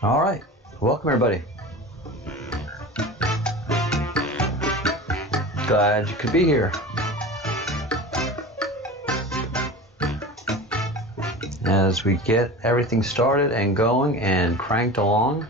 All right, welcome everybody. Glad you could be here. As we get everything started and going and cranked along,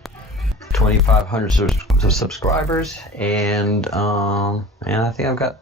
2,500 subscribers, and I think I've got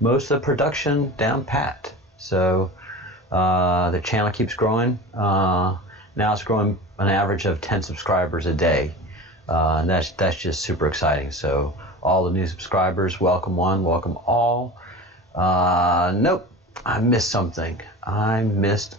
most of the production down pat. So the channel keeps growing. Now it's growing an average of 10 subscribers a day, and that's just super exciting. So all the new subscribers, welcome one, welcome all. Nope, I missed something. I missed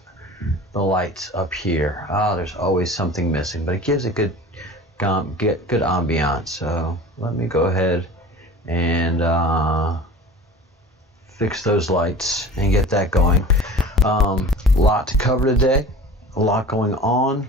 the lights up here. There's always something missing, but it gives a good ambiance. So let me go ahead and fix those lights and get that going. Lot to cover today, a lot going on.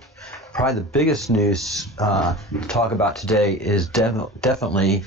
Probably the biggest news to talk about today is definitely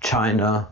China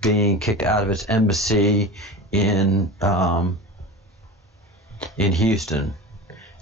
being kicked out of its embassy in Houston,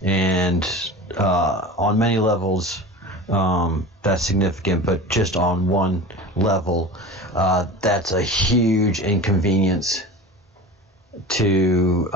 and on many levels that's significant, but just on one level, that's a huge inconvenience to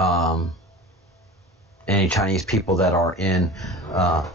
any Chinese people that are in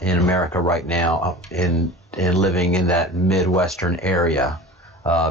America right now, in living in that Midwestern area,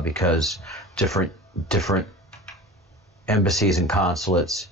because different embassies and consulates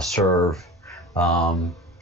serve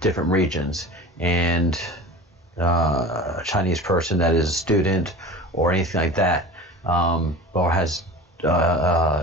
different regions, and a Chinese person that is a student or anything like that, or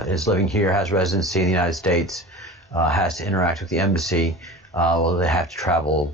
is living here, has residency in the United States, has to interact with the embassy, well, they have to travel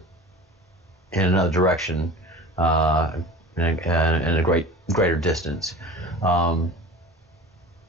in another direction, in a greater distance.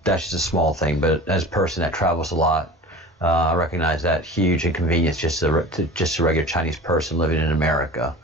that's just a small thing. But as a person that travels a lot, I recognize that huge inconvenience just a regular Chinese person living in America.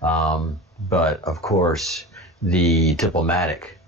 But of course, the diplomatic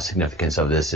significance of this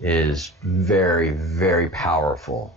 is very, very powerful.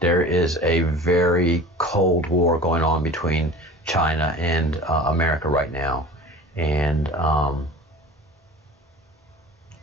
There is a very cold war going on between China and America right now, and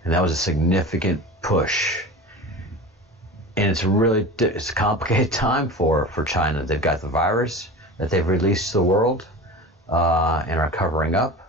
that was a significant push. And it's a complicated time for China. They've got the virus that they've released to the world and are covering up.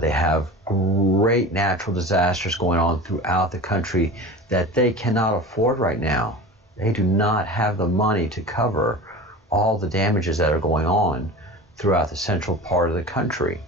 They have great natural disasters going on throughout the country that they cannot afford right now. They do not have the money to cover all the damages that are going on throughout the central part of the country.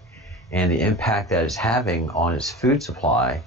And the impact that it's having on its food supply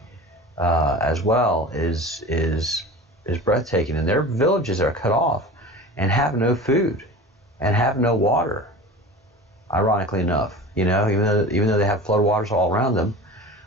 as well is breathtaking. And their villages are cut off and have no food and have no water. Ironically enough, even though they have flood waters all around them,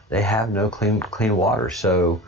they have no clean water. So,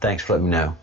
thanks for letting me know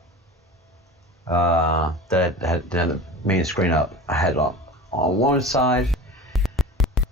that I had the main screen up. I had it on one side,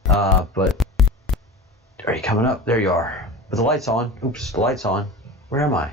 but are you coming up? There you are. But the light's on. Oops, the light's on. Where am I?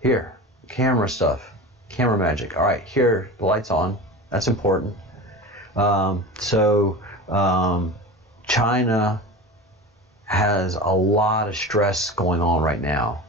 Here, camera stuff, camera magic. All right, here, the light's on. That's important. China has a lot of stress going on right now.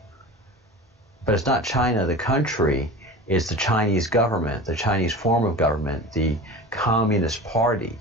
But it's not China, the country, it's the Chinese government, the Chinese form of government, the Communist Party.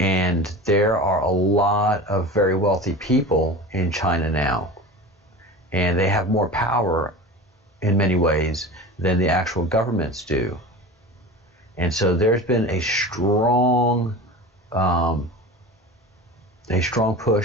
And there are a lot of very wealthy people in China now. And they have more power in many ways than the actual governments do. And so there's been a strong push, a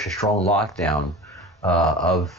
strong lockdown of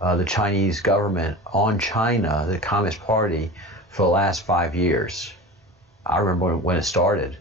the Chinese government on China, the Communist Party, for the last 5 years. I remember when it started,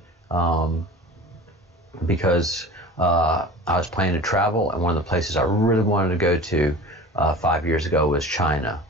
because I was planning to travel, and one of the places I really wanted to go to 5 years ago was China,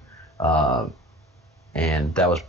and that was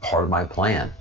part of my plan.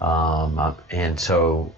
And so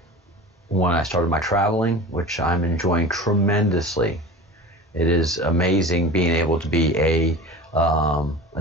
when I started my traveling, which I'm enjoying tremendously, it is amazing being able to be a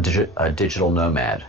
digital nomad.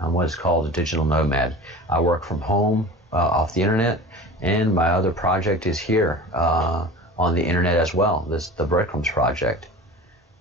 I'm what is called a digital nomad. I work from home off the internet, and my other project is here on the internet as well. The Breadcrumbs project.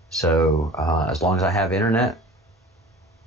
So as long as I have internet,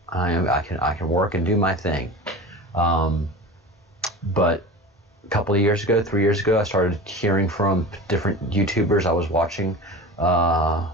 I can work and do my thing. But a couple of years ago, 3 years ago, I started hearing from different YouTubers I was watching talking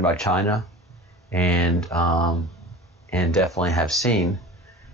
about China, and definitely have seen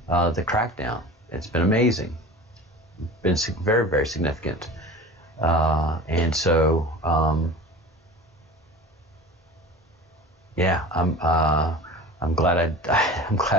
the crackdown. It's been amazing, been very, very significant, and so I'm glad I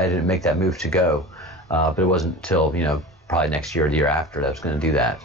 didn't make that move to go. But it wasn't until, probably next year or the year after that I was going to do that.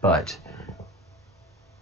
But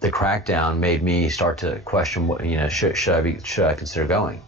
the crackdown made me start to question what, should I consider going?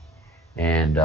And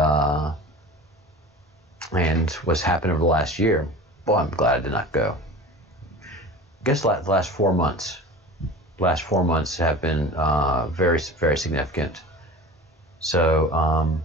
what's happened over the last year, boy, I'm glad I did not go. I guess the last 4 months have been very, very significant. So,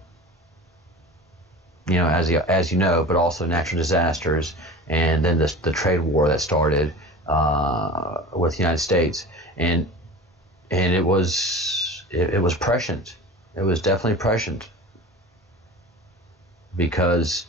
as you know, but also natural disasters, and then the trade war that started with the United States, and it was prescient. It was definitely prescient, because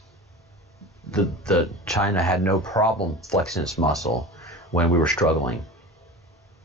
the China had no problem flexing its muscle when we were struggling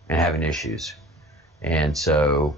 and having issues, and so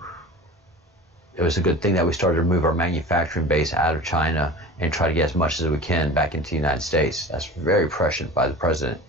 it was a good thing that we started to move our manufacturing base out of China and try to get as much as we can back into the United States. That's very prescient by the president.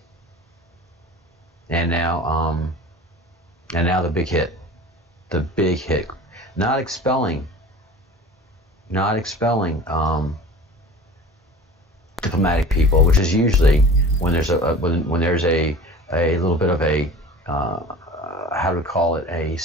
And now the big hit, not expelling diplomatic people, which is usually when there's a little bit of a how do we call it, a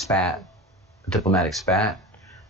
diplomatic spat.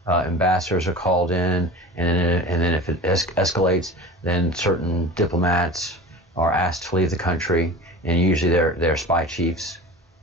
ambassadors are called in, and then if it escalates, then certain diplomats are asked to leave the country, and usually they're spy chiefs.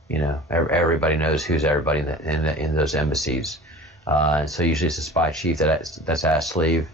You know, everybody knows who's everybody in those embassies. So usually it's a spy chief that's asked to leave.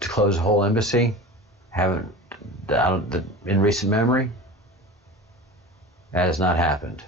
To close the whole embassy, in recent memory, that has not happened.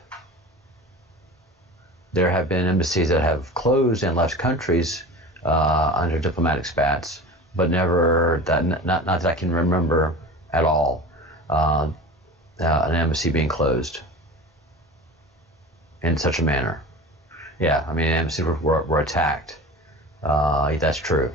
There have been embassies that have closed and left countries under diplomatic spats, but never not that I can remember at all an embassy being closed in such a manner. Yeah, I mean, embassies were attacked. That's true,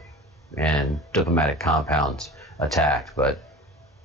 and diplomatic compounds attacked, but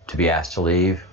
to be asked to leave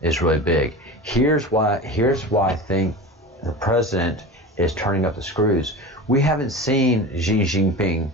is really big. Here's why I think the president is turning up the screws. We haven't seen Xi Jinping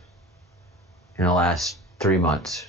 in the last 2 months.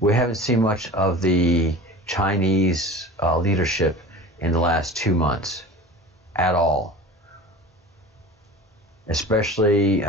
We haven't seen much of the Chinese leadership in the last 2 months at all. Especially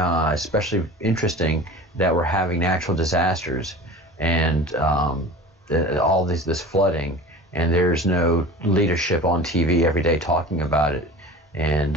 interesting that we're having natural disasters and all this flooding, and there's no leadership on TV every day talking about it and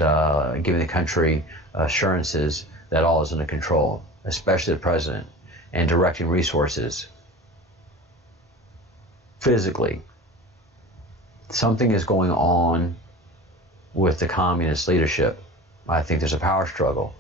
giving the country assurances that all is under control, especially the president, and directing resources. Physically, something is going on with the communist leadership. I think there's a power struggle.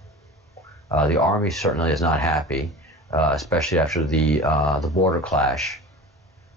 The army certainly is not happy, especially after the border clash,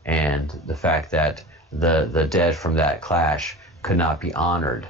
and the fact that the dead from that clash could not be honored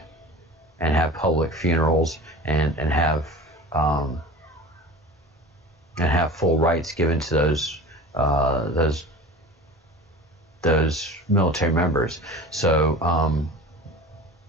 and have public funerals and have full rights given to those military members. So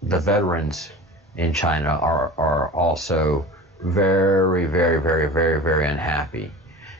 the veterans in China are also very, very, very, very, very unhappy.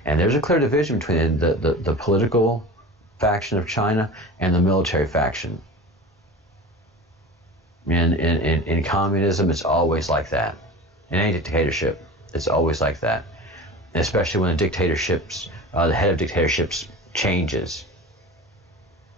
And there's a clear division between the political faction of China and the military faction. In communism, it's always like that. In any dictatorship, it's always like that. And especially when the head of dictatorships changes.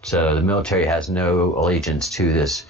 So the military has no allegiance to this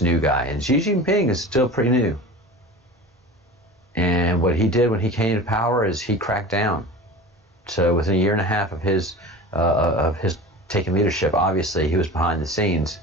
new guy. And Xi Jinping is still pretty new. And what he did when he came to power is he cracked down. So within a year and a half of his taking leadership, obviously he was behind the scenes,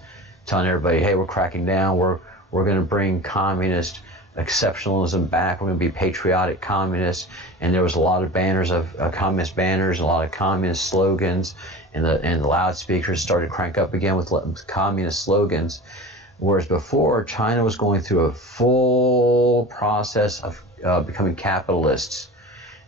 telling everybody, "Hey, we're cracking down. We're going to bring communist exceptionalism back. We're going to be patriotic communists." And there was a lot of banners of communist banners, and a lot of communist slogans, and the loudspeakers started to crank up again with communist slogans. Whereas before, China was going through a full process of becoming capitalists,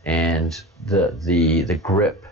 and the grip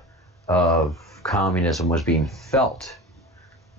of communism was being felt,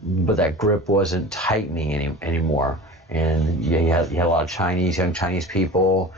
but that grip wasn't tightening anymore. And you had a lot of young Chinese people,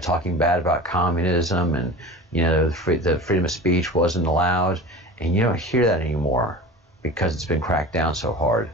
talking bad about communism, and the freedom of speech wasn't allowed, and you don't hear that anymore because it's been cracked down so hard.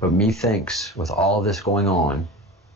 But methinks with all of this going on,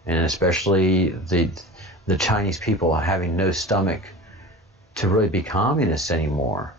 and especially the Chinese people having no stomach to really be communists anymore,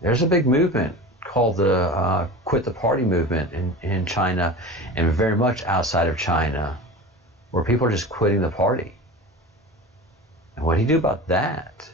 there's a big movement called the Quit the Party movement in China, and very much outside of China, where people are just quitting the party. And what do you do about that?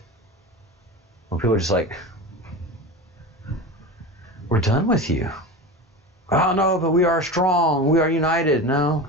When people are just like, "We're done with you." "Oh no, but we are strong. We are united." No,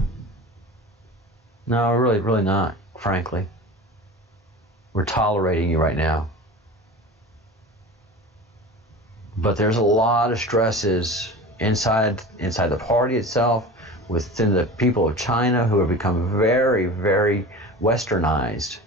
we're really not, frankly. We're tolerating you right now. But there's a lot of stresses inside the party itself, within the people of China, who have become very, very westernized.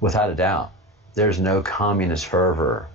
Without a doubt, there's no communist fervor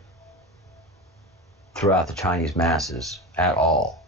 throughout the Chinese masses at all.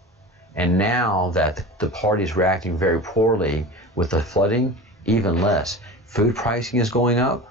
And now that the party is reacting very poorly with the flooding, even less. Food pricing is going up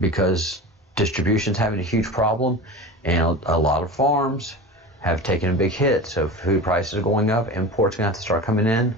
because distribution's having a huge problem, and a lot of farms have taken a big hit. So food prices are going up, imports are going to have to start coming in.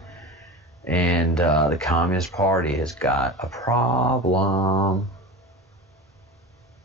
And the Communist Party has got a problem.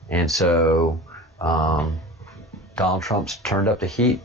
And so Donald Trump's turned up the heat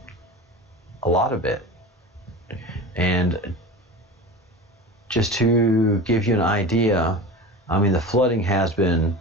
a lot of it. And just to give you an idea, I mean, the flooding has been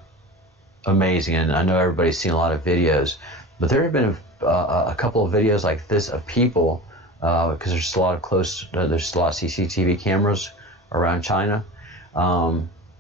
amazing, and I know everybody's seen a lot of videos, but there have been a couple of videos like this of people, because there's a lot of CCTV cameras around China,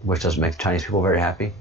which doesn't make the Chinese people very happy.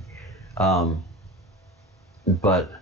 But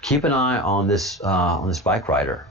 keep an eye on this bike rider,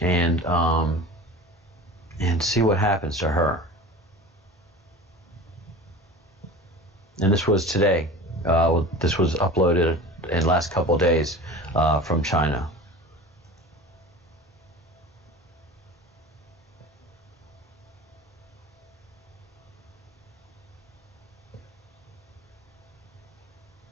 and see what happens to her. And this was today. This was uploaded in the last couple of days from China.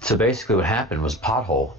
So basically what happened was pothole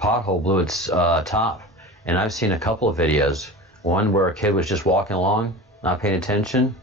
blew its top. And I've seen a couple of videos, one where a kid was just walking along, not paying attention,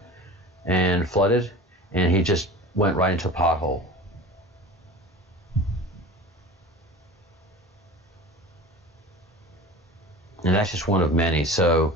and flooded, and he just went right into a pothole. And that's just one of many. So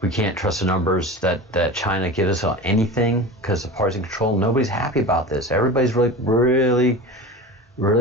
we can't trust the numbers that China gives us on anything, because the party's in control. Nobody's happy about this. Everybody's really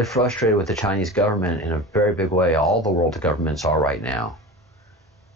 frustrated with the Chinese government in a very big way. All the world governments are right now.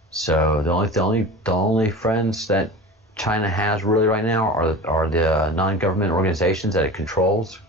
So the only friends that China has really right now are the non-government organizations that it controls,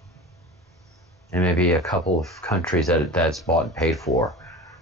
and maybe a couple of countries that's bought and paid for.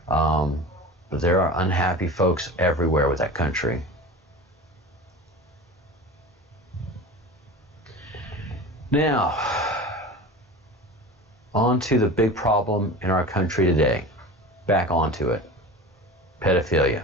But there are unhappy folks everywhere with that country. Now, on to the big problem in our country today. Back onto it. Pedophilia.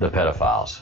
The pedophiles.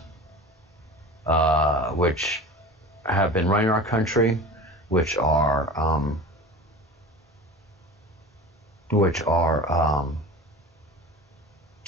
Which have been running our country, which are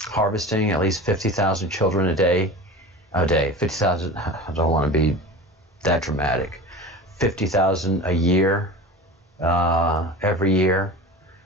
harvesting at least 50,000 children a day. 50,000, I don't want to be that dramatic. 50,000 a year, every year,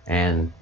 and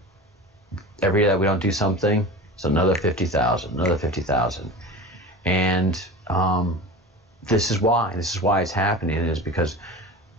every year that we don't do something, it's another 50,000, another 50,000. And this is why it's happening, is because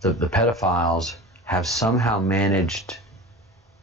the pedophiles have somehow managed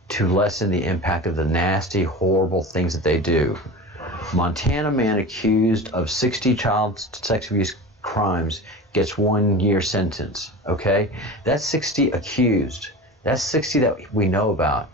to lessen the impact of the nasty, horrible things that they do. Montana man accused of 60 child sex abuse crimes gets 1 year sentence, okay? That's 60 accused. That's 60 that we know about.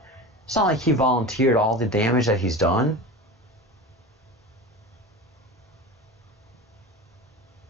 It's not like he volunteered all the damage that he's done.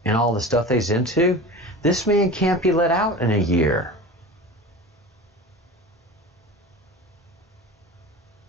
And all the stuff that he's into. This man can't be let out in a year.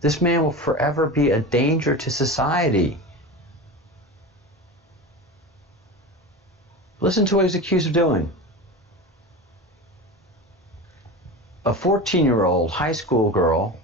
This man will forever be a danger to society. Listen to what he's accused of doing. A 14-year-old high school girl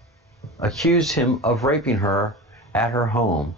accused him of raping her at her home.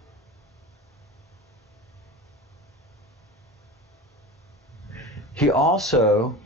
He also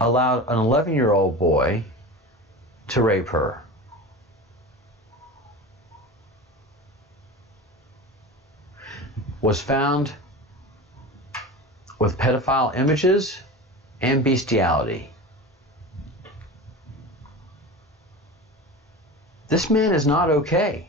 allowed an 11-year-old boy to rape her. Was found with pedophile images and bestiality. This man is not okay.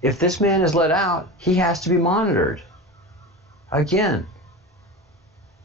If this man is let out, he has to be monitored. Again,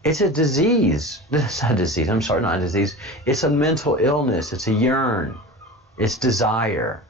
it's a disease. It's not a disease. I'm sorry, not a disease. It's a mental illness. It's a yearn. It's desire.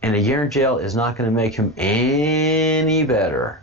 And a year in jail is not going to make him any better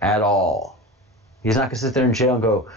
at all. He's not going to sit there in jail and go,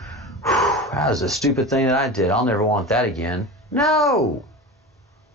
that was a stupid thing that I did. I'll never want that again. No!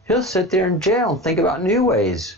He'll sit there in jail and think about new ways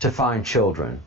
to find children.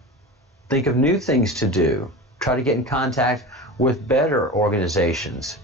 Think of new things to do. Try to get in contact with better organizations.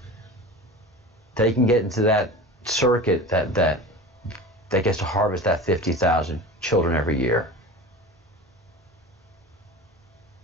They can get into that circuit that gets to harvest that 50,000 children every year.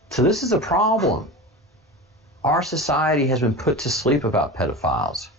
So this is a problem. Our society has been put to sleep about pedophiles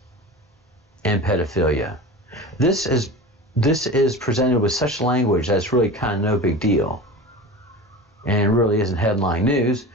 and pedophilia. This is presented with such language that's really kind of no big deal, and really isn't headline news.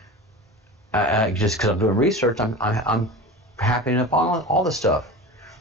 Just because I'm doing research, I'm happening up on all this stuff.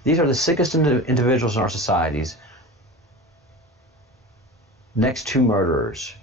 These are the sickest individuals in our societies, next to murderers.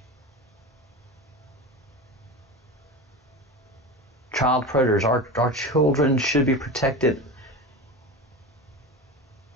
Child predators. Our children should be protected.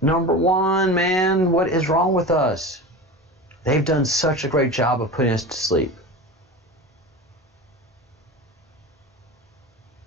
Number one, man, what is wrong with us? They've done such a great job of putting us to sleep.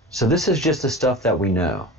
So this is just the stuff that we know.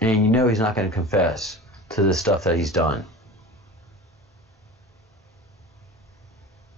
And you know he's not going to confess to the stuff that he's done.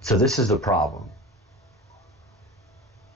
So this is the problem.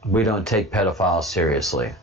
We don't take pedophiles seriously.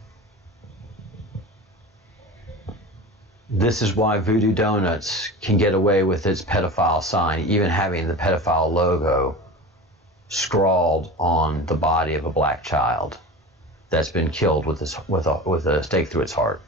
This is why Voodoo Donuts can get away with its pedophile sign, even having the pedophile logo scrawled on the body of a black child that's been killed with a stake through its heart.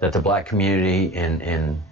That the black community in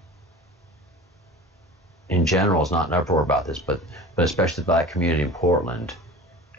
general is not in uproar about this, but especially the black community in Portland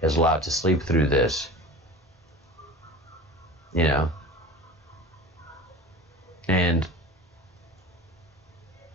is allowed to sleep through this. You know? And,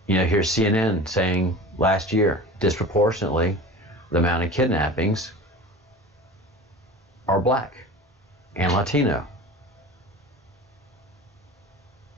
you know, here's CNN saying last year, disproportionately, the amount of kidnappings are black and Latino.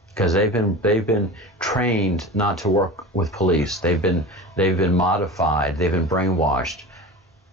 Because they've been trained not to work with police. They've been modified. They've been brainwashed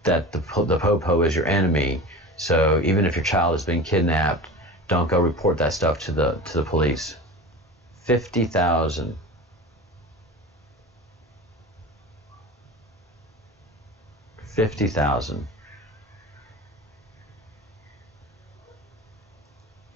that the popo is your enemy. So even if your child has been kidnapped, don't go report that stuff to the police. 50,000.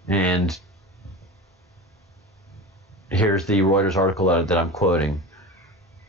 And here's the Reuters article that I'm quoting.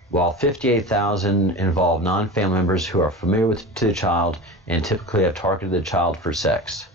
While 58,000 involve non-family members who are familiar to the child and typically have targeted the child for sex.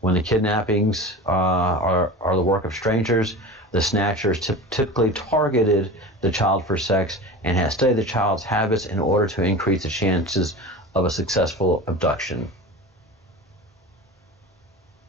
When the kidnappings are the work of strangers, the snatchers typically targeted the child for sex and have studied the child's habits in order to increase the chances of a successful abduction.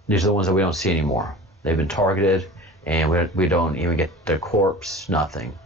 These are the ones that we don't see anymore. They've been targeted, and we don't even get their corpse, nothing.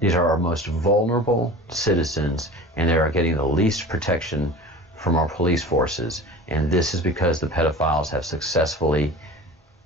These are our most vulnerable citizens, and they are getting the least protection from our police forces. And this is because the pedophiles have successfully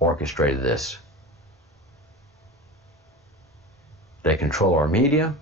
orchestrated this. They control our media.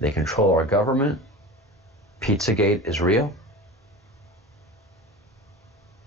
They control our government. Pizzagate is real.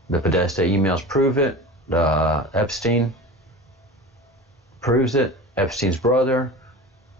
The Podesta emails prove it. Epstein proves it. Epstein's brother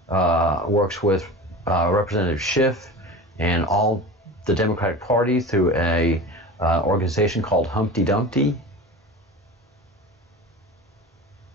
works with Representative Schiff and all the Democratic Party through a organization called Humpty Dumpty.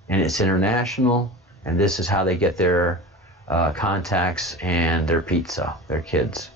And it's international, and this is how they get their contacts and their pizza, their kids.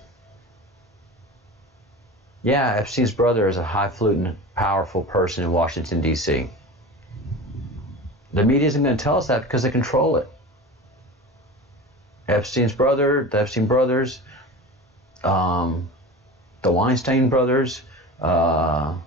Yeah, Epstein's brother is a highfalutin, powerful person in Washington, D.C. The media isn't going to tell us that because they control it. Epstein's brother, the Epstein brothers, the Weinstein brothers, the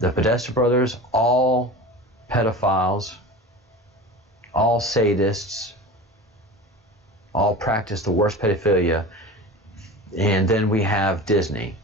Podesta brothers, all pedophiles, all sadists, all practice the worst pedophilia. And then we have Disney,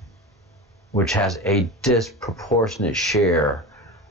which has a disproportionate share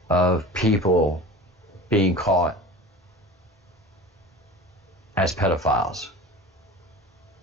of people being caught as pedophiles,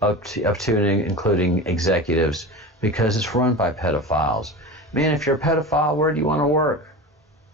up to and including executives, because it's run by pedophiles. Man, if you're a pedophile, where do you want to work?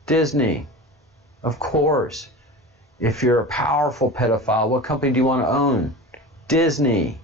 Disney, of course. If you're a powerful pedophile, what company do you want to own? Disney.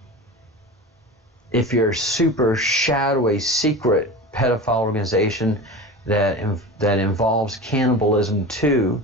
If you're a super shadowy, secret pedophile organization that involves cannibalism too,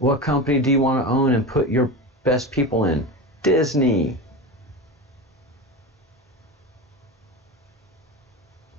what company do you want to own and put your best people in? Disney.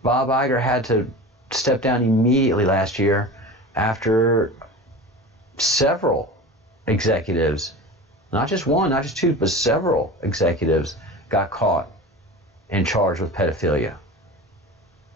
Bob Iger had to step down immediately last year after several executives, not just one, not just two, but several executives got caught and charged with pedophilia.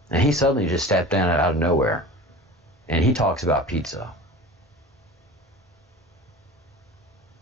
And he suddenly just stepped down out of nowhere. And he talks about pizza.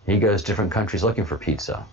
He goes to different countries looking for pizza.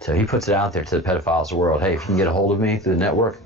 So he puts it out there to the pedophiles of the world. Hey, if you can get a hold of me through the network,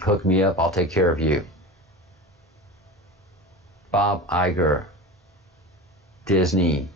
hook me up, I'll take care of you. Bob Iger, Disney.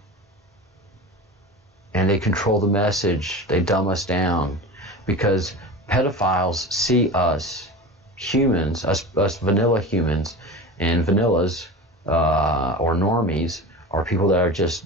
And they control the message. They dumb us down. Because pedophiles see us humans, us vanilla humans, and vanillas or normies are people that are just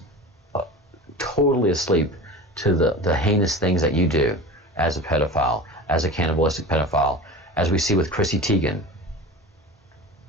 totally asleep to the heinous things that you do as a pedophile, as a cannibalistic pedophile, as we see with Chrissy Teigen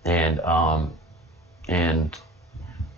and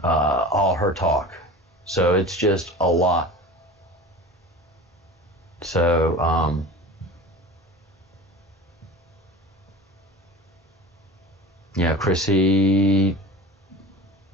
all her talk. So it's just a lot. So yeah, Chrissy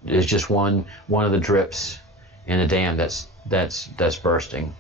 is just one of the drips in the dam that's bursting.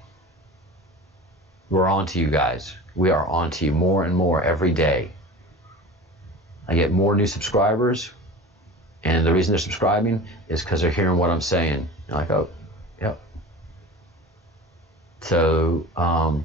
We're on to you guys. We are on to you more and more every day. I get more new subscribers, and the reason they're subscribing is because they're hearing what I'm saying. They're like, oh, yep. So how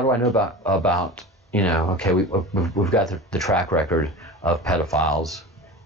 do I know about okay, we've got the track record of pedophiles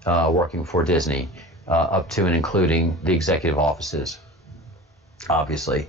working for Disney, up to and including the executive offices, obviously.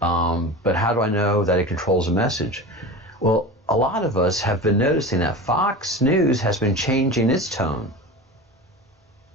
But how do I know that it controls the message? Well, a lot of us have been noticing that Fox News has been changing its tone.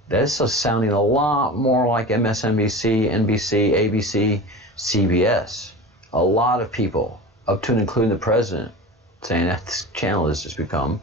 That's sounding a lot more like MSNBC, NBC, ABC, CBS. A lot of people, up to and including the president, saying that this channel has just become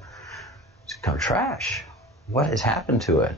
trash. What has happened to it?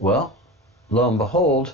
Well, lo and behold,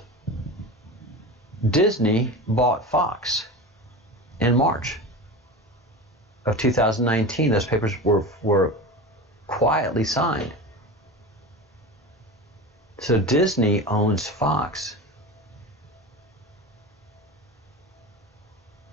Disney bought Fox in March of 2019. Those papers were quietly signed. So Disney owns Fox.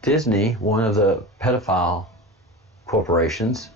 Disney, one of the pedophile corporations,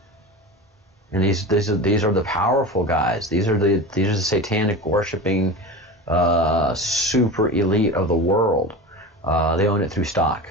and these are the powerful guys. These are the satanic worshiping super elite of the world. They own it through stock.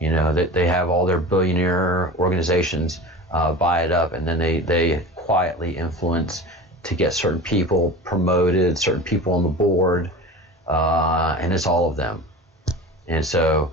They have all their billionaire organizations buy it up, and then they quietly influence to get certain people promoted, certain people on the board, and it's all of them. And so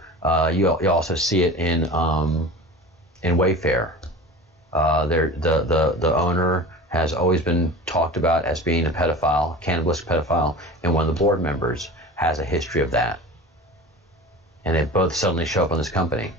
you also see it in Wayfair. The owner has always been talked about as being a pedophile, cannibalistic pedophile, and one of the board members has a history of that. And they both suddenly show up on this company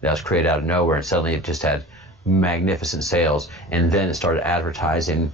that was created out of nowhere, and suddenly it just had magnificent sales, and then it started advertising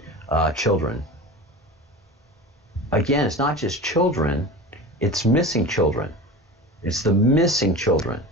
children. Again, it's not just children, it's missing children. It's the missing children.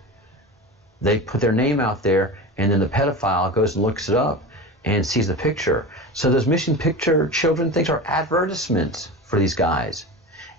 They put their name out there, and then the pedophile goes and looks it up and sees the picture. So those missing picture children things are advertisements for these guys.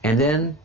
And then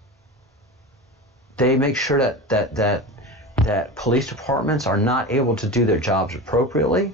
they make sure that police departments are not able to do their jobs appropriately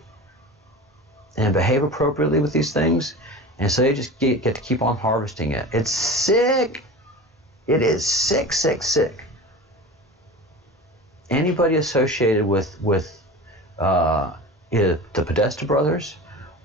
and behave appropriately with these things. And so they just get to keep on harvesting it. It's sick. It is sick, sick, sick. Anybody associated with either the Podesta brothers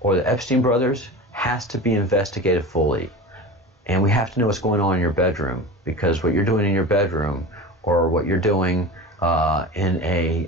or the Epstein brothers has to be investigated fully. And we have to know what's going on in your bedroom, because what you're doing in your bedroom or what you're doing in a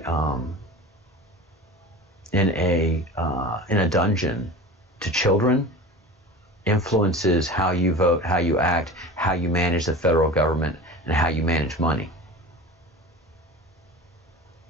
dungeon to children influences how you vote, how you act, how you manage the federal government, and how you manage money.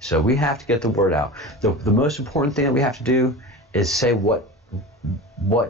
So we have to get the word out. The most important thing that we have to do is say what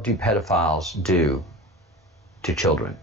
do pedophiles do to children.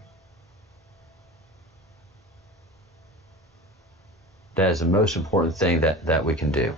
That is the most important thing that we can do.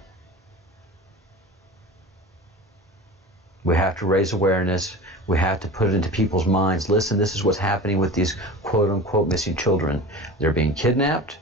We have to raise awareness. We have to put it into people's minds. Listen, this is what's happening with these quote-unquote missing children. They're being kidnapped.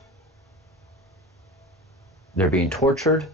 They're being tortured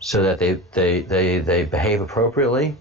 so that they behave appropriately.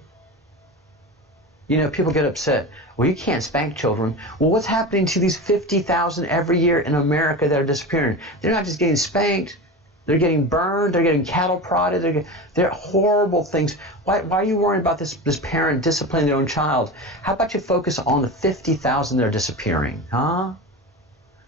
You know, people get upset. Well, you can't spank children. Well, what's happening to these 50,000 every year in America that are disappearing? They're not just getting spanked. They're getting burned. They're getting cattle prodded. They're horrible things. Why are you worrying about this parent disciplining their own child? How about you focus on the 50,000 that are disappearing, huh?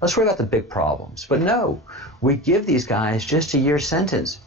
Let's worry about the big problems. But no, we give these guys just a year sentence.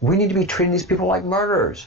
We need to be treating these people like murderers.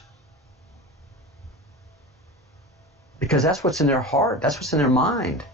Because that's what's in their heart. That's what's in their mind.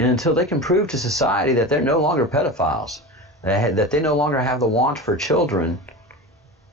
And until they can prove to society that they're no longer pedophiles, that they no longer have the want for children,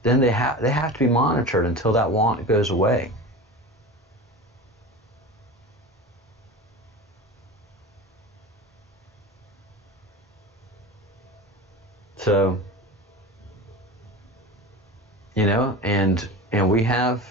then they have to be monitored until that want goes away. So, you know, and we have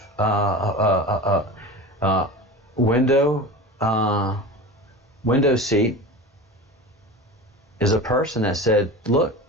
window seat is a person that said, look,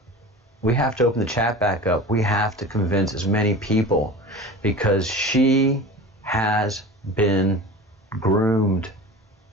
we have to open the chat back up. We have to convince as many people because she has been groomed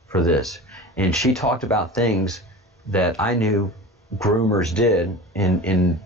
for this. And she talked about things that I knew groomers did in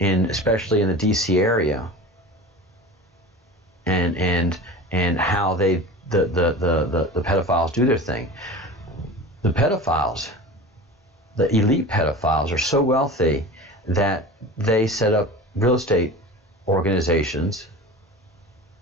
especially in the DC area, and how the pedophiles do their thing. The pedophiles, the elite pedophiles, are so wealthy that they set up real estate organizations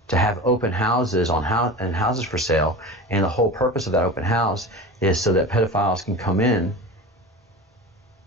to have open houses and houses for sale, and the whole purpose of that open house is so that pedophiles can come in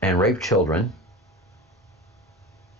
and rape children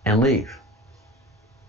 and leave,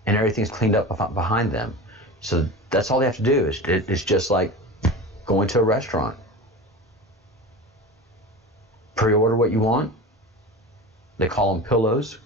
and everything's cleaned up behind them. So that's all they have to do. It's just like going to a restaurant. Pre-order what you want. They call them pillows.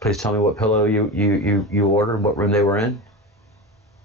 Please tell me what pillow you ordered, what room they were in.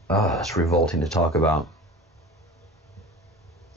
Oh, that's revolting to talk about.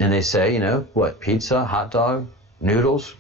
And they say, you know, what, pizza, hot dog, noodles,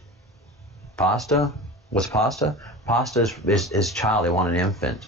pasta? What's pasta? Pasta is child. They want an infant.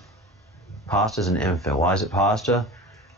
Pasta is an infant. Why is it pasta?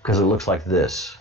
Because it looks like this.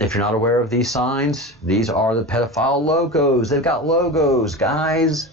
If you're not aware of these signs, these are the pedophile logos. They've got logos, guys.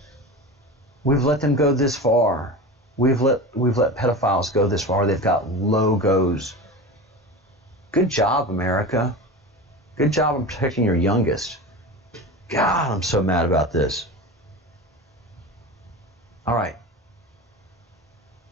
We've let them go this far. We've let pedophiles go this far. They've got logos. Good job, America. Good job on protecting your youngest. God, I'm so mad about this. All right.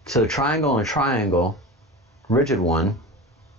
So the triangle and triangle, rigid one,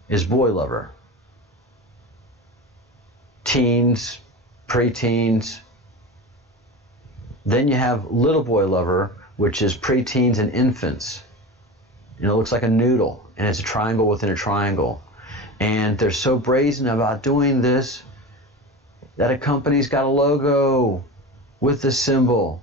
is boy lover. Teens, preteens. Then you have little boy lover, which is preteens and infants. And it looks like a noodle, and it's a triangle within a triangle. And they're so brazen about doing this that a company's got a logo with the symbol.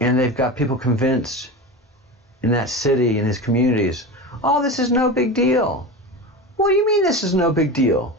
And they've got people convinced in that city, in these communities, oh, this is no big deal. What do you mean this is no big deal?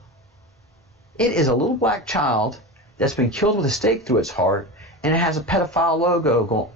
It is a little black child that's been killed with a stake through its heart, and it has a pedophile logo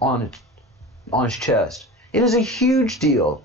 on its chest. It is a huge deal.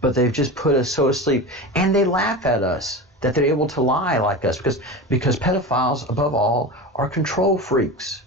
But they've just put us so asleep. And they laugh at us that they're able to lie like us, because pedophiles, above all, are control freaks.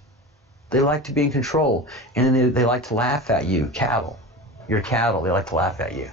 They like to be in control, and they like to laugh at you, cattle. You're cattle. They like to laugh at you.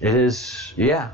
It is, yeah.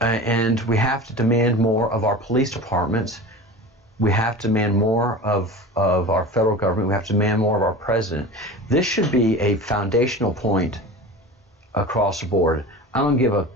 And we have to demand more of our police departments. We have to demand more of our federal government. We have to demand more of our president. This should be a foundational point across the board. I don't give a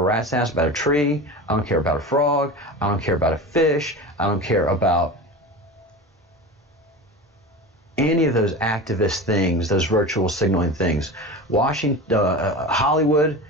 rat's ass about a tree. I don't care about a frog. I don't care about a fish. I don't care about any of those activist things, those virtual signaling things. Hollywood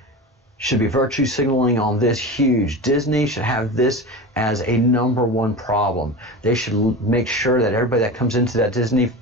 should be virtue signaling on this huge. Disney should have this as a #1 problem. They should make sure that everybody that comes into that Disneyland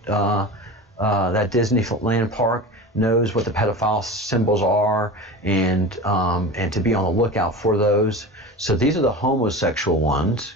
park knows what the pedophile symbols are, and to be on the lookout for those. So these are the homosexual ones.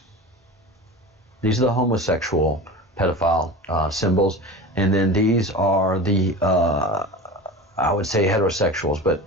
These are the homosexual pedophile symbols, and then these are the I would say heterosexuals, but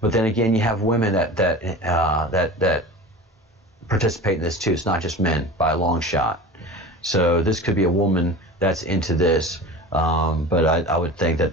then again, you have women that participate in this too. It's not just men by a long shot. So this could be a woman that's into this, but I would think that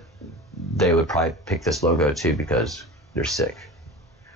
they would probably pick this logo too because they're sick.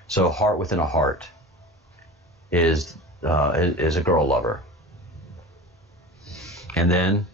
So heart within a heart is a girl lover. And then,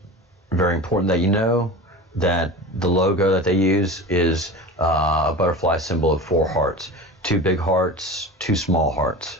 very important that you know that the logo that they use is a butterfly symbol of 4 hearts. 2 big hearts, 2 small hearts.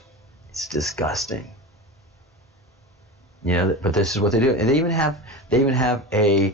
It's disgusting. You know, but this is what they do. And they even have a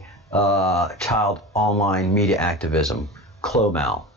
child online media activism, CLOMAL.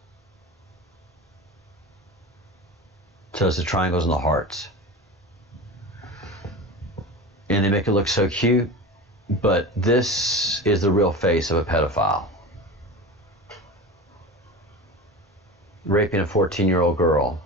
So it's the triangles and the hearts. And they make it look so cute. But this is the real face of a pedophile. Raping a 14-year-old girl,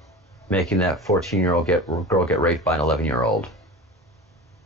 making that 14-year-old girl get raped by an 11-year-old.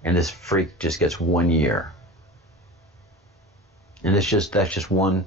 And this freak just gets 1 year. And that's just one.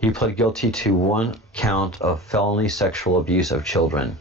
He pled guilty to 1 count of felony sexual abuse of children,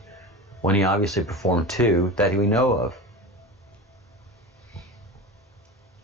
when he obviously performed 2 that we know of.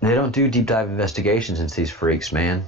They don't do deep dive investigations into these freaks, man.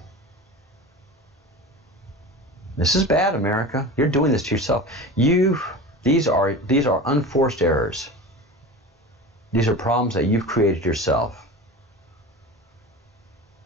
This is bad, America. You're doing this to yourself. These are unforced errors. These are problems that you've created yourself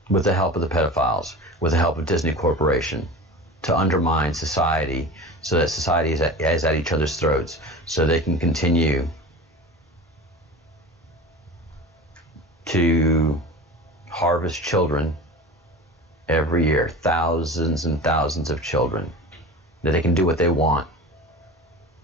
with the help of the pedophiles, with the help of Disney Corporation, to undermine society so that society is at each other's throats, so they can continue to harvest children every year, thousands and thousands of children, that they can do what they want.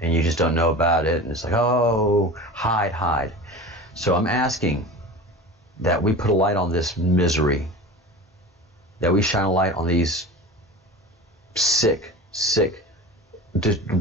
And you just don't know about it, and it's like, oh, hide. So I'm asking that we put a light on this misery, that we shine a light on these sick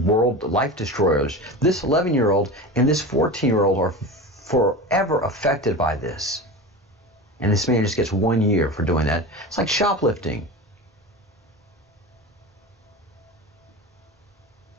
world life destroyers. This 11-year-old and this 14-year-old are forever affected by this. And this man just gets 1 year for doing that. It's like shoplifting.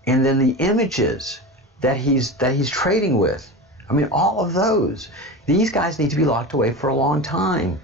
And then the images that he's trading with. I mean, all of those. These guys need to be locked away for a long time.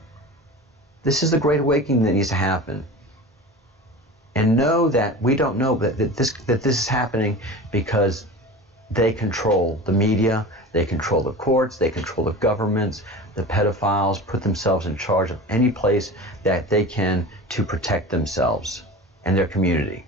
This is the great awakening that needs to happen. And know that we don't know that this is happening because they control the media, they control the courts, they control the governments. The pedophiles put themselves in charge of any place that they can to protect themselves and their community.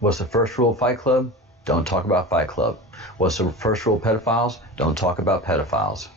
What's the first rule of Fight Club? Don't talk about Fight Club. What's the first rule of pedophiles? Don't talk about pedophiles.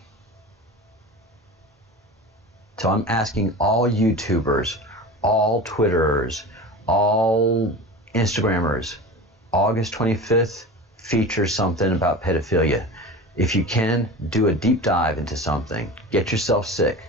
So I'm asking all YouTubers, all Twitterers, all Instagrammers, August 25th, feature something about pedophilia. If you can, do a deep dive into something. Get yourself sick.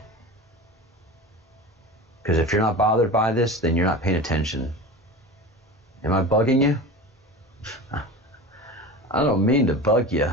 Because if you're not bothered by this, then you're not paying attention. Am I bugging you? I don't mean to bug you,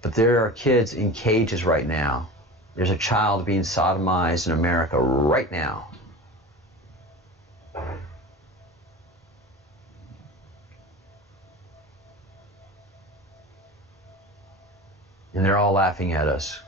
but there are kids in cages right now. There's a child being sodomized in America right now. And they're all laughing at us.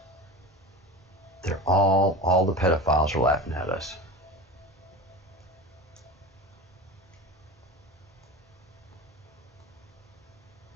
All the pedophiles are laughing at us.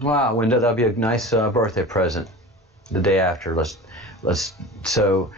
Wow, Wendell, that'll be a nice birthday present. The day after, let's. So,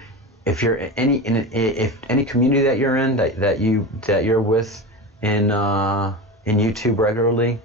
if you're if any community that you're in that you're with in YouTube regularly,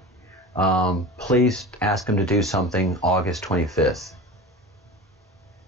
please ask them to do something August 25th.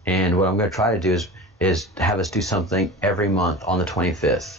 And what I'm going to try to do is have us do something every month on the 25th.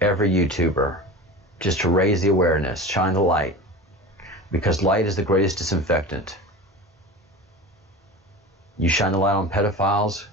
Every YouTuber, just to raise the awareness, shine the light, because light is the greatest disinfectant. You shine the light on pedophiles,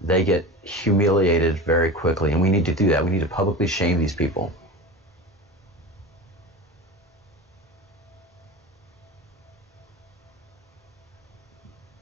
they get humiliated very quickly, and we need to do that. We need to publicly shame these people.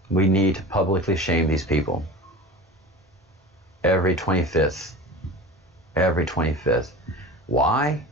We need to publicly shame these people. Every 25th. Every 25th. Why?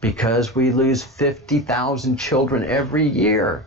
Because we lose 50,000 children every year.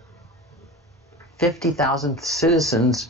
50,000 citizens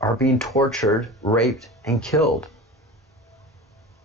are being tortured, raped, and killed.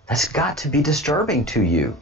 That's got to be disturbing to you.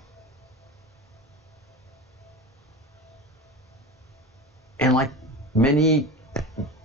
And like many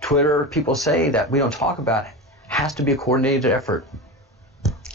Twitter people say that we don't talk about, it has to be a coordinated effort.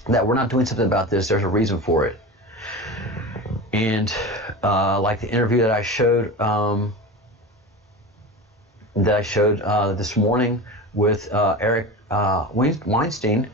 That we're not doing something about this, there's a reason for it. And like the interview that I showed this morning with Eric Weinstein,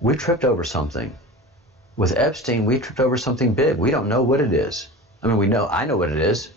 we tripped over something. With Epstein, we tripped over something big. We don't know what it is. I mean, I know what it is,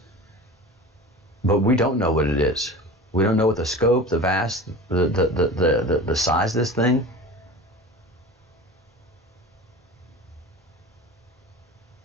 but we don't know what it is. We don't know what the scope, the vast, the size of this thing.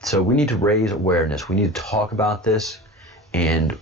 So we need to raise awareness. We need to talk about this and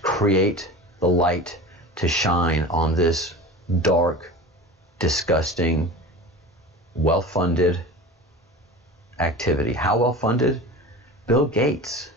create the light to shine on this dark, disgusting, well-funded activity. How well-funded? Bill Gates.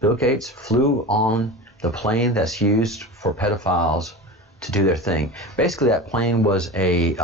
Bill Gates flew on the plane that's used for pedophiles to do their thing. Basically, that plane was a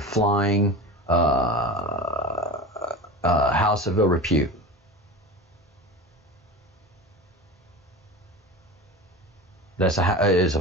flying house of ill repute. That's a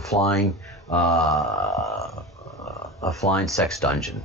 flying sex dungeon.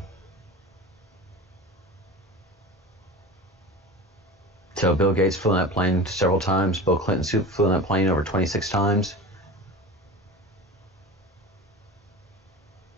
So Bill Gates flew on that plane several times. Bill Clinton flew on that plane over 26 times.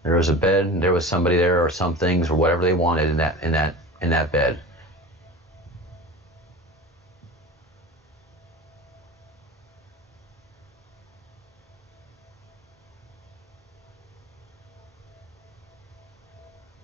There was a bed, and there was somebody there, or some things, or whatever they wanted in that bed.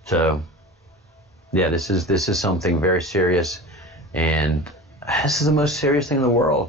So, yeah, this is something very serious, and this is the most serious thing in the world,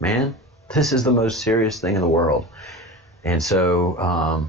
man. This is the most serious thing in the world. And so,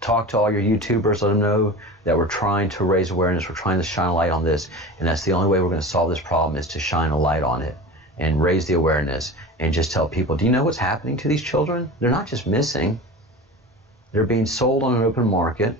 talk to all your YouTubers, let them know that we're trying to raise awareness, we're trying to shine a light on this, and that's the only way we're going to solve this problem, is to shine a light on it and raise the awareness and just tell people, do you know what's happening to these children? They're not just missing. They're being sold on an open market.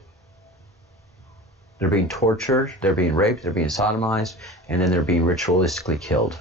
They're being tortured, they're being raped, they're being sodomized, and then they're being ritualistically killed.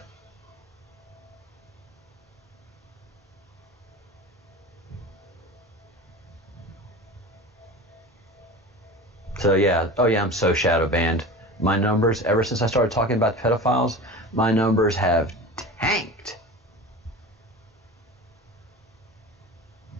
So yeah, I'm so shadow banned. My numbers, ever since I started talking about pedophiles, my numbers have tanked.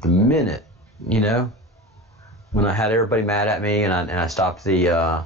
The minute, when I had everybody mad at me and I stopped the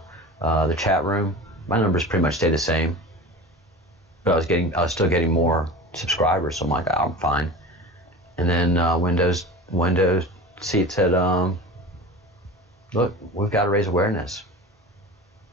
chat room, my numbers pretty much stayed the same. But I was still getting more subscribers, so I'm like, I'm fine. And then Windows seat said, look, we've got to raise awareness.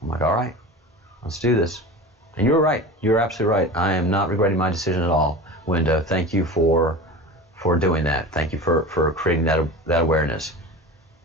I'm like, all right, let's do this. And you were right. You were absolutely right. I am not regretting my decision at all, Window. Thank you for doing that. Thank you for creating that awareness.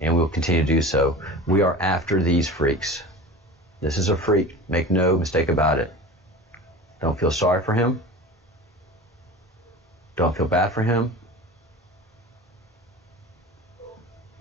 And we will continue to do so. We are after these freaks. This is a freak. Make no mistake about it. Don't feel sorry for him. Don't feel bad for him.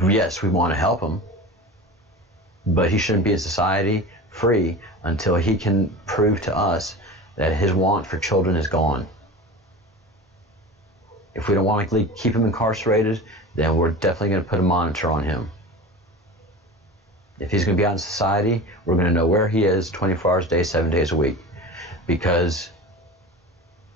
yes, we want to help him, but he shouldn't be in society free until he can prove to us that his want for children is gone. If we don't want to keep him incarcerated, then we're definitely going to put a monitor on him. If he's going to be out in society, we're going to know where he is 24 hours a day, 7 days a week. Because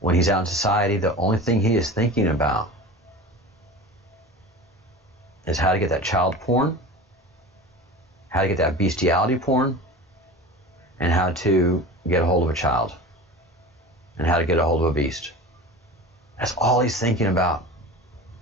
when he's out in society, the only thing he is thinking about is how to get that child porn, how to get that bestiality porn, and how to get a hold of a child, and how to get a hold of a beast. That's all he's thinking about.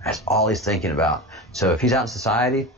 That's all he's thinking about. So if he's out in society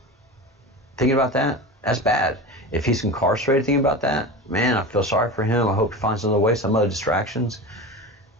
thinking about that, that's bad. If he's incarcerated thinking about that, man, I feel sorry for him. I hope he finds another way, some other distractions.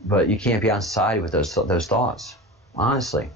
But you can't be out in society with those thoughts, honestly.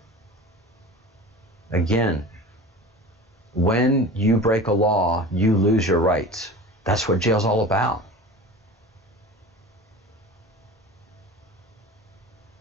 Again, when you break a law, you lose your rights. That's what jail's all about.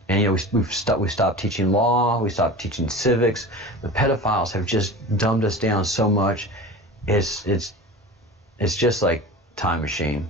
And you know, we've stopped teaching law, we stopped teaching civics. The pedophiles have just dumbed us down so much. It's just like Time Machine.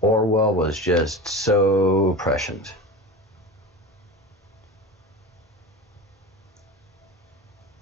Orwell was just so prescient.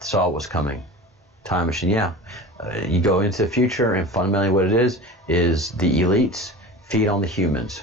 Saw what was coming. Time Machine, yeah. You go into the future, and fundamentally what it is the elites feed on the humans.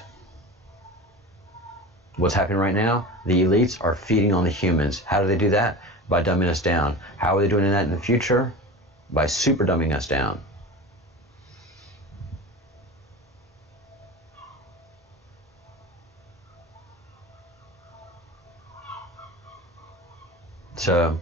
What's happening right now? The elites are feeding on the humans. How do they do that? By dumbing us down. How are they doing that in the future? By super dumbing us down. So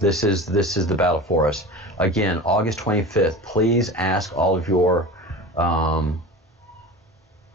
this is the battle for us. Again, August 25th, please ask all of your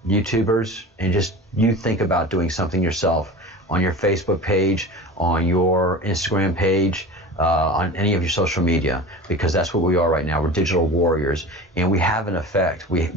YouTubers, and just you think about doing something yourself on your Facebook page, on your Instagram page, on any of your social media, because that's what we are right now. We're digital warriors, and we have an effect. We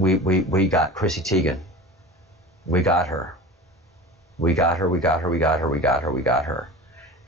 got Chrissy Teigen. We got her. We got her.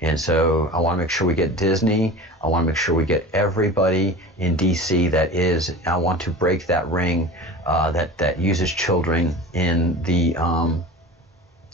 And so I want to make sure we get Disney. I want to make sure we get everybody in DC that is. I want to break that ring that uses children in the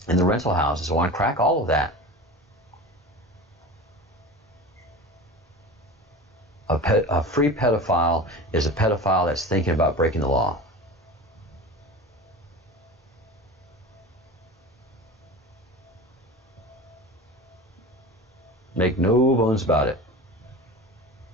rental houses. I want to crack all of that. A free pedophile is a pedophile that's thinking about breaking the law. Make no bones about it.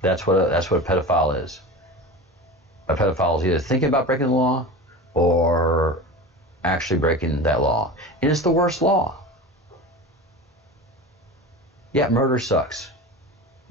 That's what a pedophile is. A pedophile is either thinking about breaking the law or actually breaking that law. And it's the worst law. Yeah, murder sucks.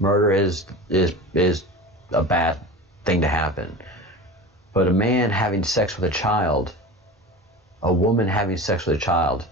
Murder is a bad thing to happen. But a man having sex with a child, a woman having sex with a child,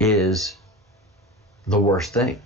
is the worst thing.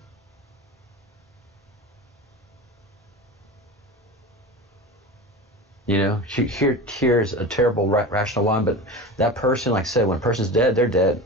You know, here's a terrible rational one, but that person, like I said, when a person's dead, they're dead.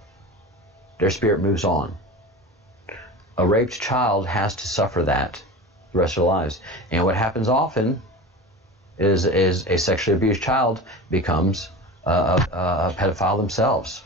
Their spirit moves on. A raped child has to suffer that the rest of their lives. And what happens often is a sexually abused child becomes a pedophile themselves.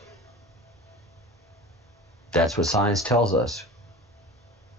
That's what science tells us.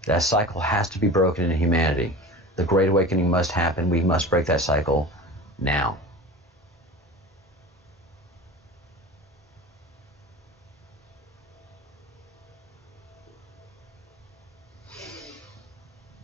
That cycle has to be broken in humanity. The Great Awakening must happen. We must break that cycle now.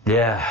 Yeah.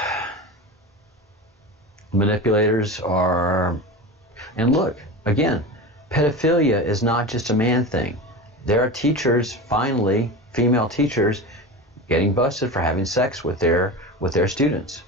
Manipulators are, and look, again, pedophilia is not just a man thing. There are teachers, finally, female teachers, getting busted for having sex with their students.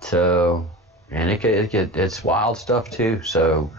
So, and it's wild stuff too. So,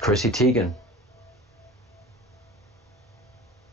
Chrissy Teigen.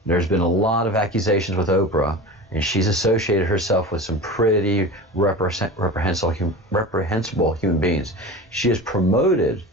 There's been a lot of accusations with Oprah, and she's associated herself with some pretty reprehensible human beings. She has promoted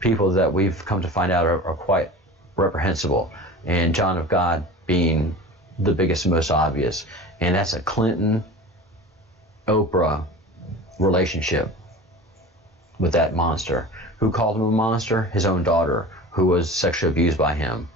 people that we've come to find out are quite reprehensible. And John of God being the biggest and most obvious, and that's a Clinton-Oprah relationship with that monster. Who called him a monster? His own daughter, who was sexually abused by him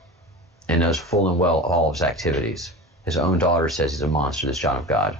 and knows full and well all of his activities. His own daughter says he's a monster, this John of God.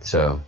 So,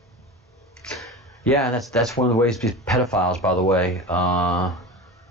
yeah, that's one of the ways these pedophiles, by the way.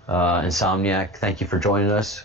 Insomniac, thank you for joining us.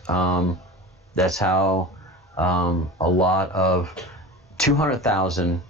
That's how a lot of 200,000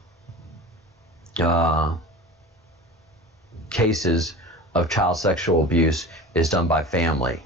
cases of child sexual abuse is done by family,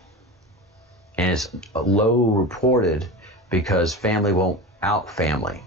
and it's low reported because family won't out family.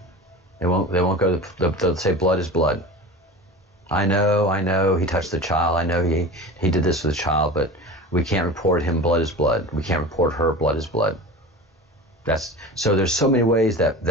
They won't go. They'll say blood is blood. I know he touched the child. I know he did this with the child, but we can't report him. Blood is blood. We can't report her. Blood is blood. So there's so many ways that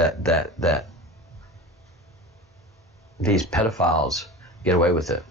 these pedophiles get away with it,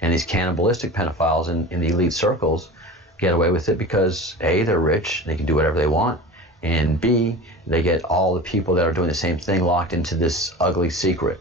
and these cannibalistic pedophiles in the elite circles get away with it because A, they're rich, they can do whatever they want, and B, they get all the people that are doing the same thing locked into this ugly secret,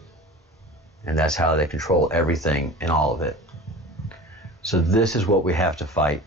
and that's how they control everything and all of it. So this is what we have to fight.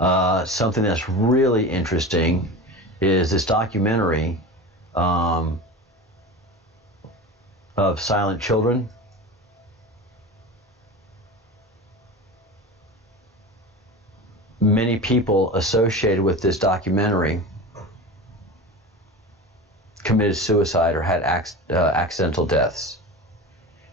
Something that's really interesting is this documentary of silent children. Many people associated with this documentary committed suicide or had accidental deaths,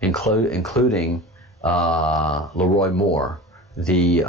including Leroy Moore, the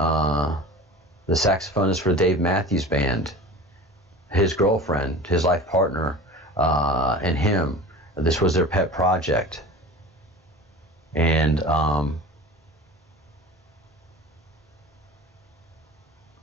saxophonist for the Dave Matthews Band, his girlfriend, his life partner, and him. This was their pet project, and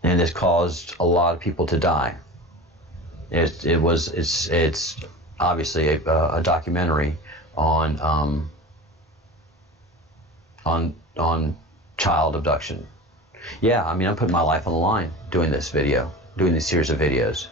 this caused a lot of people to die. It's obviously a documentary on child abduction. Yeah, I mean, I'm putting my life on the line doing this series of videos.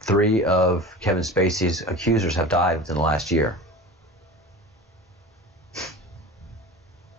3 of Kevin Spacey's accusers have died within the last year.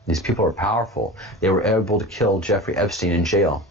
These people are powerful. They were able to kill Jeffrey Epstein in jail.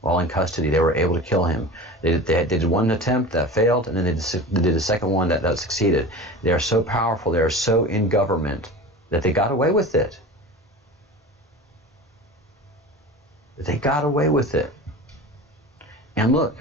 While in custody, they were able to kill him. They did one attempt that failed, and then they did a second one that succeeded. They are so powerful, they are so in government, that they got away with it. They got away with it. And look,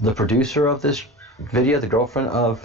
the producer of this video, the girlfriend of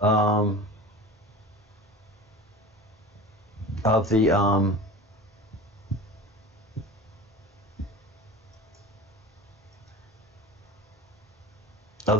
the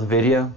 video,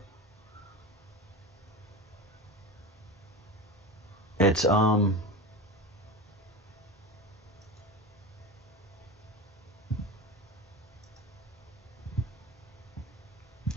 it's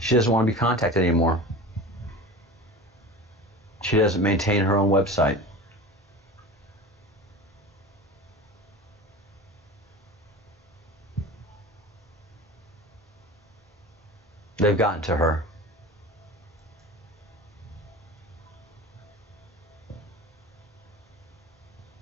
she doesn't want to be contacted anymore. She doesn't maintain her own website. They've gotten to her.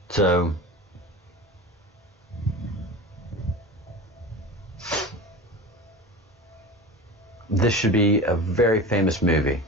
So this should be a very famous movie.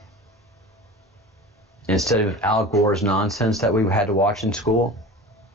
Instead of Al Gore's nonsense that we had to watch in school,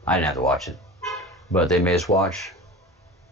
I didn't have to watch it, but they made us watch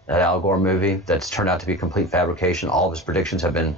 that Al Gore movie that's turned out to be a complete fabrication. All of his predictions have been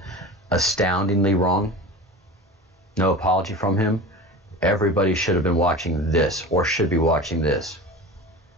astoundingly wrong. No apology from him. Everybody should have been watching this, or should be watching this.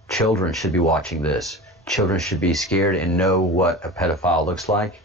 Children should be watching this. Children should be scared and know what a pedophile looks like.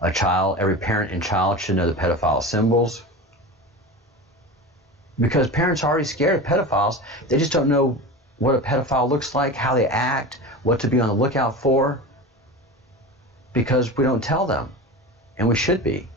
A child, every parent and child should know the pedophile symbols. Because parents are already scared of pedophiles. They just don't know what a pedophile looks like, how they act, what to be on the lookout for, because we don't tell them, and we should be.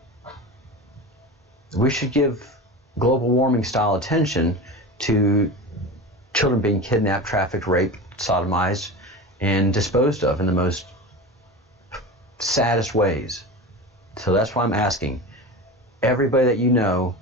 We should give global warming style attention to children being kidnapped, trafficked, raped, sodomized, and disposed of in the most saddest ways. So that's why I'm asking everybody that you know,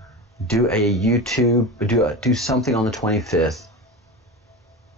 do a YouTube, do something on the 25th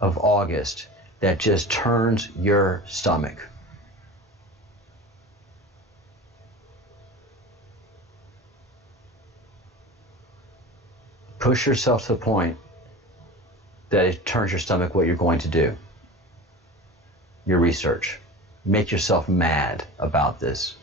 of August that just turns your stomach. Push yourself to the point that it turns your stomach what you're going to do. Your research. Make yourself mad about this.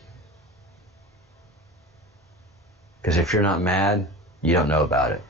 Because if you're not mad, you don't know about it.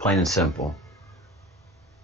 Plain and simple.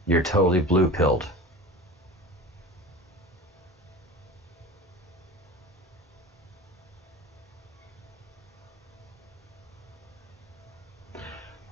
You're totally blue-pilled.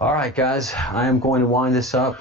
All right, guys, I am going to wind this up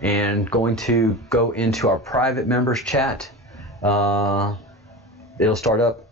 and going to go into our private members chat. It'll start up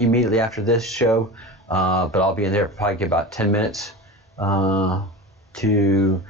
immediately after this show, but I'll be in there for probably about 10 minutes to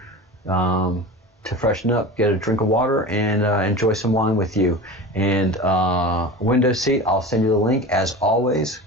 freshen up, get a drink of water, and enjoy some wine with you. And window seat, I'll send you the link as always.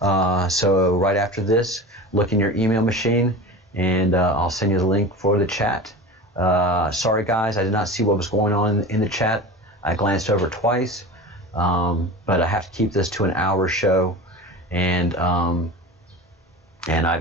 So right after this, look in your email machine, and I'll send you the link for the chat. Sorry guys, I did not see what was going on in the chat. I glanced over twice, but I have to keep this to an hour show, and I've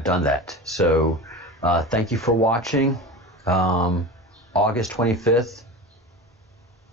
done that. So thank you for watching. August 25th,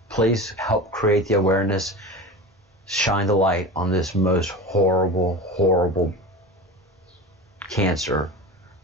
please help create the awareness, shine the light on this most horrible, horrible cancer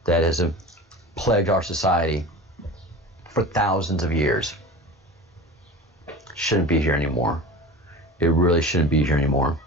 that has plagued our society for thousands of years. Shouldn't be here anymore. It really shouldn't be here anymore.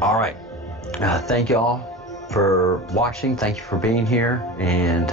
All right. Thank you all for watching. Thank you for being here. And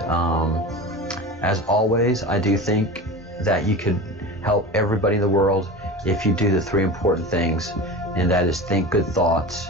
as always, I do think that you could help everybody in the world if you do the three important things, and that is think good thoughts,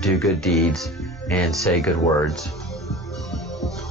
do good deeds, and say good words,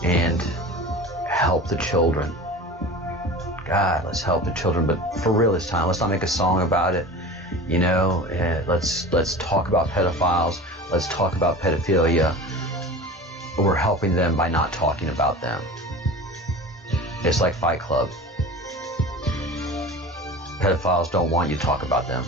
and help the children. God, let's help the children, but for real this time. Let's not make a song about it. You know, let's talk about pedophiles. Let's talk about pedophilia. We're helping them by not talking about them. It's like Fight Club. Pedophiles don't want you to talk about them.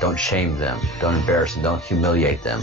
Don't shame them. Don't embarrass them. Don't humiliate them.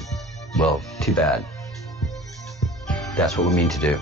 Well, too bad. That's what we mean to do.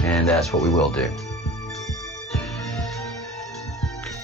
And that's what we will do.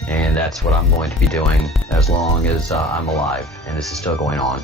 And that's what I'm going to be doing as long as I'm alive and this is still going on.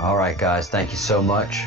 All right, guys, thank you so much.